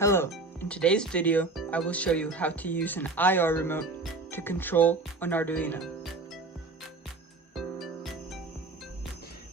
Hello, in today's video I will show you how to use an IR remote to control an Arduino.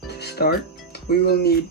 To start, we will need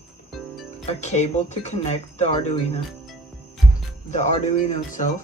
a cable to connect the Arduino. The Arduino itself,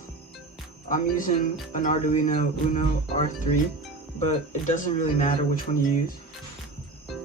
I'm using an Arduino Uno R3, but it doesn't really matter which one you use.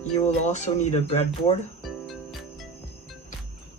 You will also need a breadboard,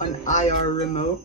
an IR remote,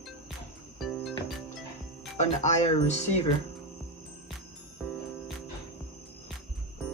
an IR receiver,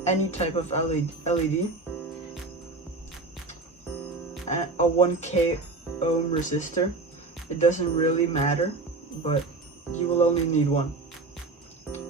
any type of LED, and a 1K ohm resistor. It doesn't really matter, but you will only need one.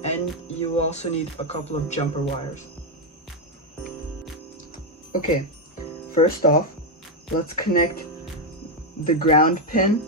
And you will also need a couple of jumper wires. Okay, first off, let's connect the ground pin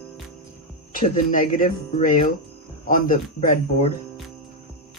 to the negative rail on the breadboard,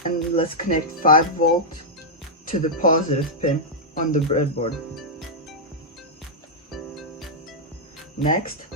and let's connect 5 volt to the positive pin on the breadboard. Next,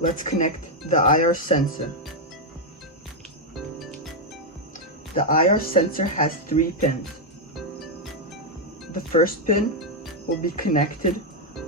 let's connect the IR sensor. The IR sensor has 3 pins. The first pin will be connected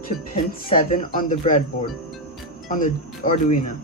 to pin 7 on the breadboard on the Arduino.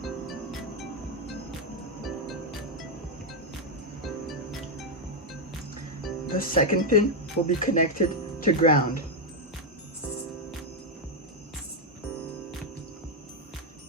The second pin will be connected to ground.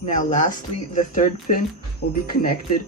Now lastly, the third pin will be connected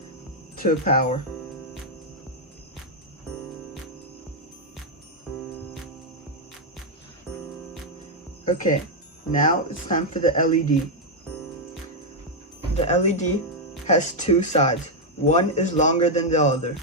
to power. Okay, now it's time for the LED. The LED has 2 sides. One is longer than the other.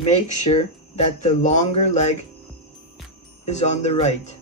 Make sure that the longer leg is on the right.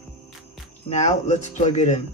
Now let's plug it in.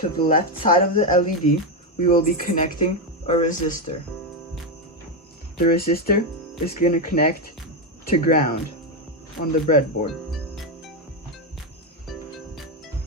To the left side of the LED, we will be connecting a resistor. The resistor is going to connect to ground on the breadboard.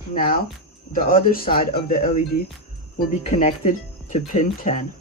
Now, the other side of the LED will be connected to pin 10.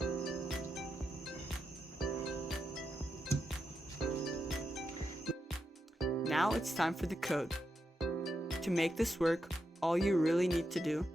Now it's time for the code. To make this work, all you really need to do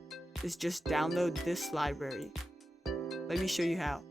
is just download this library. Let me show you how.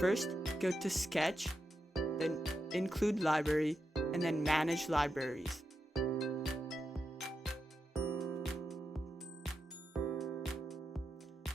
First, go to Sketch, then Include Library, and then Manage Libraries.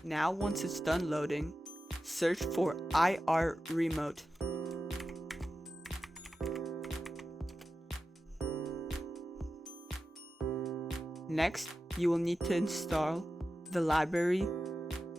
Now once it's done loading, search for IR Remote. Next, you will need to install the library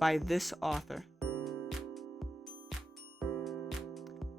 by this author.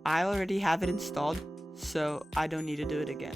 I already have it installed, so I don't need to do it again.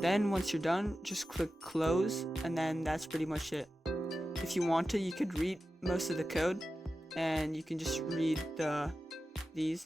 Then once you're done, just click close, and then that's pretty much it. If you want to, you could read most of the code, and you can just read these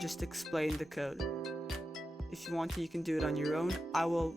just explain the code. If you want to, you can do it on your own. I will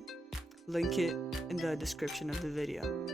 link it in the description of the video.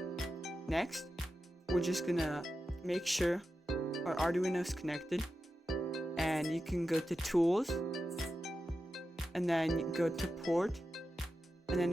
Next, we're just gonna make sure our Arduino is connected, and you can go to Tools, and then go to Port, and then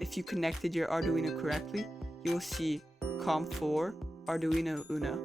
if you connected your Arduino correctly, you will see COM4 Arduino Uno.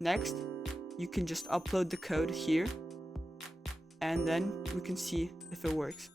Next, you can just upload the code here, and then we can see if it works.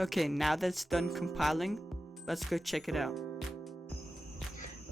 Okay, now that it's done compiling, let's go check it out.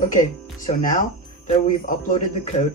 Okay, so now that we've uploaded the code,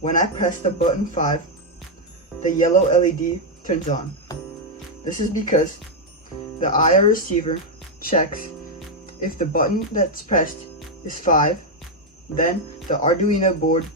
when I press the button 5, the yellow LED turns on. This is because the IR receiver checks if the button that's pressed is 5, then the Arduino board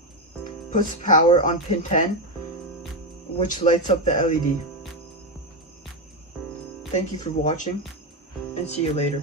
puts power on pin 10, which lights up the LED. Thank you for watching, and see you later.